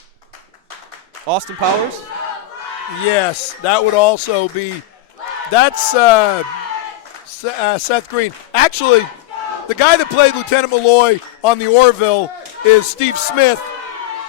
Austin Powers? Yes, that would also be. That's Seth Green. Actually, the guy that played Lieutenant Malloy on the Orville is Steve Smith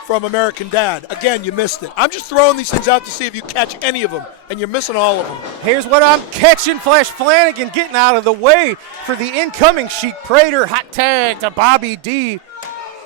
from American Dad. Again, you missed it. I'm just throwing these things out to see if you catch any of them, and you're missing all of them. Here's what I'm catching. Flash Flanagan getting out of the way for the incoming Sheik Prater. Hot tag to Bobby D.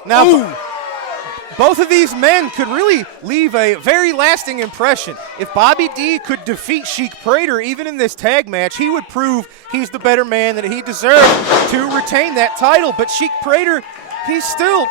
Now, both of these men could really leave a very lasting impression. If Bobby D could defeat Sheik Prater even in this tag match, he would prove he's the better man, that he deserved to retain that title. But Sheik Prater, he is still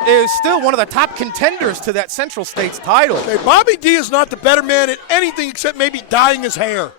one of the top contenders to that Central States title. Okay, Bobby D is not the better man at anything except maybe dyeing his hair.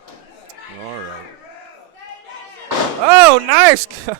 All right. Oh, nice. A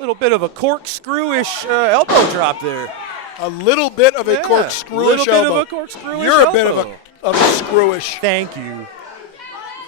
little bit of a corkscrew-ish elbow drop there. A little bit of a corkscrew-ish elbow. A little bit of a corkscrew-ish You're elbow. a bit of a of screwish. Thank you.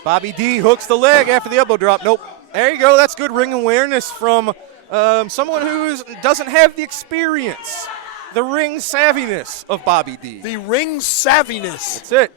Bobby D hooks the leg after the elbow drop. Nope. There you go. That's good ring awareness from someone who doesn't have the experience, the ring savviness of Bobby D. The ring savviness. That's it.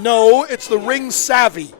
No, it's the ring savvy.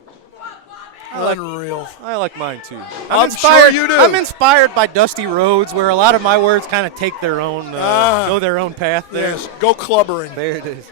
Unreal. I like mine too. I'm sure you do. I'm inspired by Dusty Rhodes, where a lot of my words kind of take their own, go their own path there. Yes, go clubbering. There it is.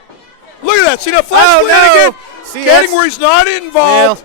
Look at that. See that flash no. See, getting where he's not involved.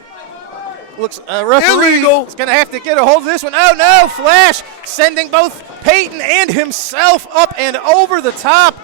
Looks referee illegal. is going to have to get a hold of this one. Oh, no. Flash sending both Peyton and himself up and over the top.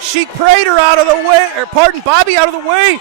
Sheik Prater out of the way, Bobby out of the way.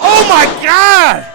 Oh, my God.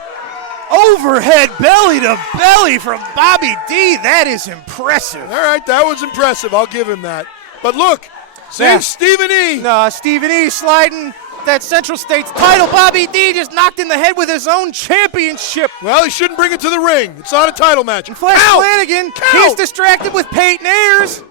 Overhead belly to belly from Bobby D. That is impressive. All right, that was impressive. I'll give him that. But look, see Stephen E. No, Stephen E. sliding that Central States title. Bobby D. just knocked in the head with his own championship. Well, he shouldn't bring it to the ring. It's not a title match. And Flash Flanagan, he's distracted with Peyton Ayers.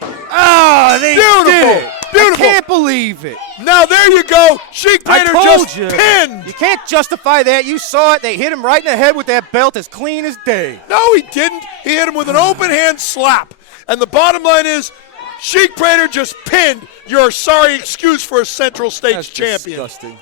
Oh, they did it. Beautiful. I can't believe it. Now there you go. Sheik Prater just pinned. You can't justify that. You saw it. They hit him right in the head with that belt as clean as day. No, he didn't. He hit him with an open hand slap. And the bottom line is, Sheik Prater just pinned your sorry excuse for a Central States champion. Disgusting.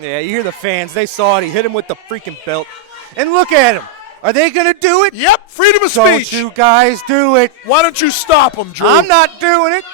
Yeah, you hear the fans. They saw it. He hit him with the freaking belt. And look at him. Are they going to do it? Yep, freedom of speech. Don't you guys do it. Why don't you stop him, Drew? I'm not doing it.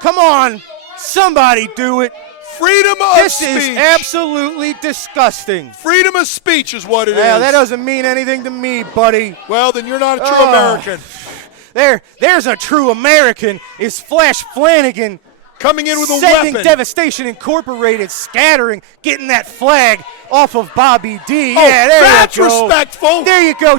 Come on. Somebody do it. Freedom of speech. This is absolutely disgusting. Freedom of speech is what it is. Well, that doesn't mean anything to me, buddy. Well, then you're not a true American. There's a true American is Flash Flanagan. Coming in with a sending weapon. Devastation Incorporated, scattering, getting that flag off of Bobby D. Oh, yeah, there that's you go. respectful. There you go,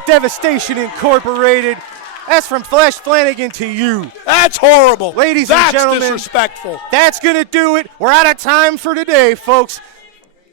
Devastation Incorporated. That's from Flash Flanagan to you. That's horrible. Ladies and gentlemen. That's disrespectful. That's going to do it. We're out of time for today, folks.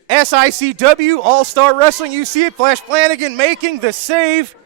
SICW All-Star Wrestling. You see it, Flash Flanagan making the save.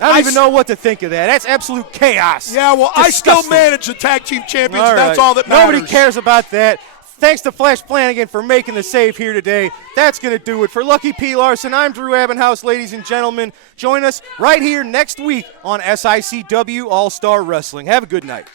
I don't even know what to think of that. That's absolute chaos. Yeah, well, Disgusting. I still manage the tag team champions, and that's all that matters. Nobody cares about that. Thanks to Flash Flanagan for making the save here today. That's going to do it. For Lucky P. Larson, I'm Drew Abbenhouse, ladies and gentlemen. Join us right here next week on SICW All-Star Wrestling. Have a good night.